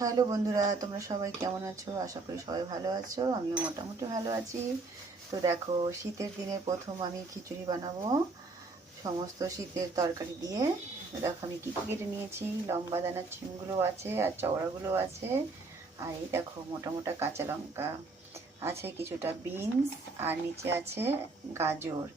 Hello বন্ধুরা, তোমরা সবাই কেমন আছো? আশা করি সবাই ভালো আছো। আমিও মোটামুটি ভালো আছি। তো দেখো, শীতের দিনে প্রথম আমি খিচুড়ি বানাবো সমস্ত শীতের তরকারি দিয়ে। দেখো আমি কী কী কেটে নিয়েছি। লম্বা দানার সিমগুলো আছে আর চওড়াগুলো আছে। আর এই দেখো মোটা মোটা কাঁচা লঙ্কা আছে, কিছুটা বিনস, আর নিচে আছে গাজর,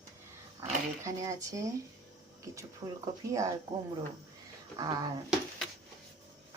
আর এখানে আছে কিছু ফুলকপি আর কুমড়ো। আর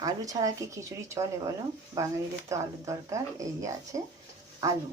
আলু ছাড়া কি খিচুড়ি চলে বলো? বাঙালিদের তো আলুর দরকার। এই আছে আলু।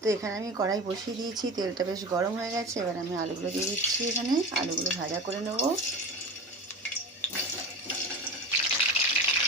তো এখানে আমি কড়াই বসিয়ে দিয়েছি, তেলটা বেশ গরম হয়ে গেছে। এবার আমি আলুগুলো দিয়ে দিচ্ছি। এখানে আলুগুলো ভাজা করে নেব।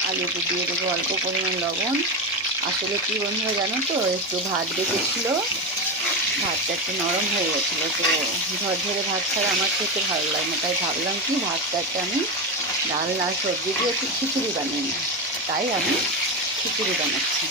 আলুতে দিয়ে দেবো অল্প পরিমাণ লবণ। আসলে কি বন্ধুরা জানো তো, একটু ভাত বেঁচেছিলো, ভাতটা একটু নরম হয়ে গেছিলো। তো ঝরঝরে ভাত ছাড়া আমার খেতে ভালো লাগে না, তাই ভাবলাম কি ভাতটাকে আমি ডাল আর সবজি দিয়ে একটু খিচুড়ি বানিয়ে নিই। তাই আমি খিচুড়ি বানাচ্ছি।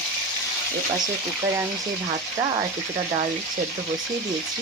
এপাশে কুকারে আমি সেই ভাতটা আর কিছুটা ডাল সেদ্ধ বসিয়ে দিয়েছি।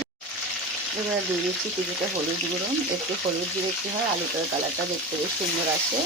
এবার দিয়ে দিচ্ছি কিছুটা হলুদ গুঁড়ো। একটু হলুদ দিলে কী হয়, আলুটার কালারটা দেখতে বেশ সুন্দর আসে।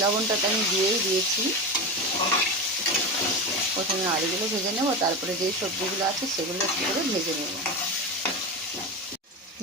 লবণটা তো আমি দিয়েই দিয়েছি। প্রথমে আলুগুলো ভেজে নেব, তারপরে যেই সবজিগুলো আছে সেগুলো একটু করে ভেজে নেব।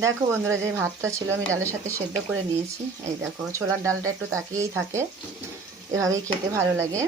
দেখো বন্ধুরা, যে ভাতটা ছিল আমি ডালের সাথে সেদ্ধ করে নিয়েছি। এই দেখো, ছোলার ডালটা একটু তাকিয়েই থাকে, এভাবেই খেতে ভালো লাগে।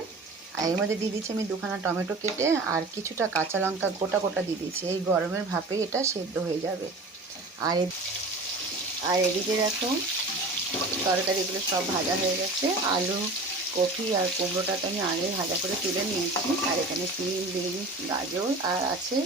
আর এর মধ্যে দিয়ে দিচ্ছি আমি দুখানা টমেটো কেটে, আর কিছুটা কাঁচা লঙ্কা গোটা গোটা দিয়ে দিচ্ছি। এই গরমের ভাপেই এটা সেদ্ধ হয়ে যাবে। আর আর এদিকে দেখো, তরকারিগুলো সব ভাজা হয়ে গেছে। আলু, কপি আর কুমড়োটাকে আমি আগে ভাজা করে তুলে নিয়েছি। আর এখানে সিম, বিনস, গাজর আর আছে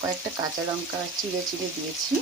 কয়েকটা কাঁচা লঙ্কা চিড়ে চিড়ে দিয়েছি।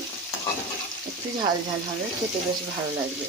একটু ঝাল ঝাল হবে, খেতে বেশ ভালো লাগবে।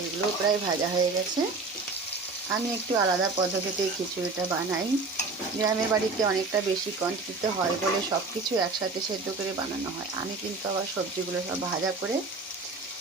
এগুলো প্রায় ভাজা হয়ে গেছে। আমি একটু আলাদা পদ্ধতিতে খিচুড়িটা বানাই। গ্রামের বাড়িতে অনেকটা বেশি কোয়ান্টিটিতে হয় বলে সব কিছু একসাথে সেদ্ধ করে বানানো হয়। আমি কিন্তু আবার সবজিগুলো সব ভাজা করে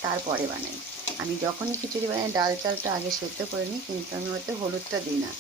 তারপরে বানাই। আমি যখনই খিচুড়ি বানাই ডাল চালটা আগে সেদ্ধ করে নিই, কিন্তু আমি ওতে হলুদটা দিই না।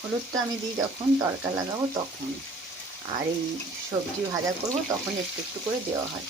হলুদটা আমি দিই যখন তড়কা লাগাবো তখন। আর এই সবজি ভাজা করব তখন একটু একটু করে দেওয়া হয়।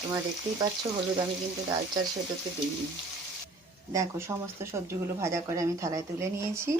তোমরা দেখতেই পাচ্ছ হলুদ আমি কিন্তু ডাল চাল সেদ্ধতে দিইনি। দেখো, সমস্ত সবজিগুলো ভাজা করে আমি থালায় তুলে নিয়েছি।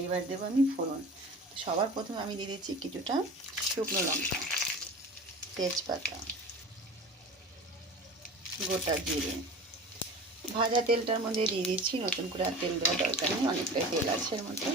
এইবার দেবো আমি ফোড়ন। সবার প্রথমে আমি দিয়ে দিচ্ছি কিছুটা শুকনো লঙ্কা, তেজপাতা, গোটা জিরে। ভাজা তেলটার মধ্যে দিয়ে দিচ্ছি, নতুন করে আর তেল দেওয়ার দরকার নেই, অনেকটাই তেল আছে এর মধ্যে।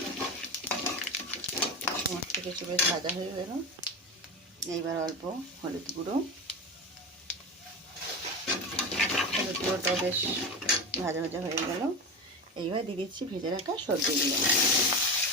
সমস্ত কিছু বেশ ভাজা হয়ে গেল। এইবার অল্প হলুদ গুঁড়ো। হলুদ গুঁড়োটাও বেশ ভাজা ভাজা হয়ে গেল। এইবার দিয়ে দিচ্ছি ভেজে রাখা সবজিগুলো।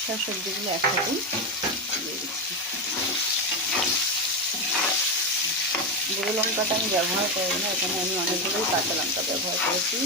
সব সবজিগুলো একসাথেই দিয়ে দিচ্ছি। গুঁড়ো লঙ্কাটা আমি ব্যবহার করব না, এখানে আমি অনেকগুলোই কাঁচা লঙ্কা ব্যবহার করেছি।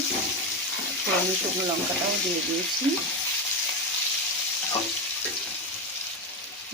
ফোড়নে শুকনো লঙ্কাটাও দিয়ে দিয়েছি।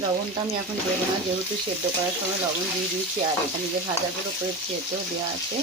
লবণটা আমি এখন দেবো না, যেহেতু সেদ্ধ করার সময় লবণ দিয়ে দিয়েছি। আর এখানে যে ভাজাগুলো করেছি এতেও দেওয়া আছে,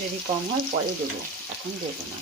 যদি কম হয় পরে দেবো, এখন দেবো না।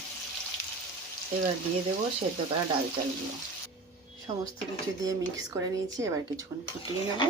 এবার দিয়ে দেবো সেদ্ধ করা ডাল চালগুলো। সমস্ত কিছু দিয়ে মিক্স করে নিয়েছি। এবার কিছুক্ষণ ফুটিয়ে নেব।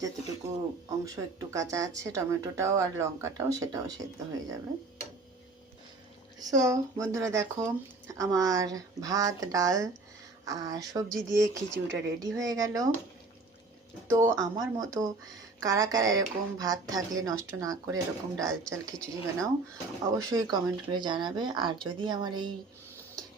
যেতটুকু অংশ একটু কাঁচা আছে, টমেটোটাও আর লঙ্কাটাও, সেটাও সেদ্ধ হয়ে যাবে। সো বন্ধুরা দেখো, আমার ভাত, ডাল আর সবজি দিয়ে খিচুড়িটা রেডি হয়ে গেল। তো আমার মতো কারা কারা এরকম ভাত থাকলে নষ্ট না করে এরকম ডাল চাল খিচুড়ি বানাও, অবশ্যই কমেন্ট করে জানাবে। আর যদি আমার এই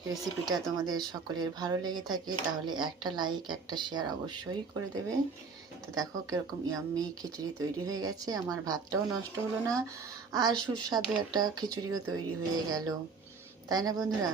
রেসিপিটা তোমাদের সকলের ভালো লেগে থাকে তাহলে একটা লাইক, একটা শেয়ার অবশ্যই করে দেবে। তো দেখো কীরকম ইয়াম্মি খিচুড়ি তৈরি হয়ে গেছে। আমার ভাতটাও নষ্ট হলো না, আর সুস্বাদু একটা খিচুড়িও তৈরি হয়ে গেল, তাই না বন্ধুরা?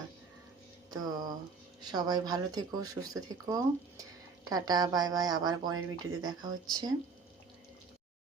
তো সবাই ভালো থেকো, সুস্থ থেকো। Tata, bye bye. আবার পরের ভিডিওতে দেখা হচ্ছে।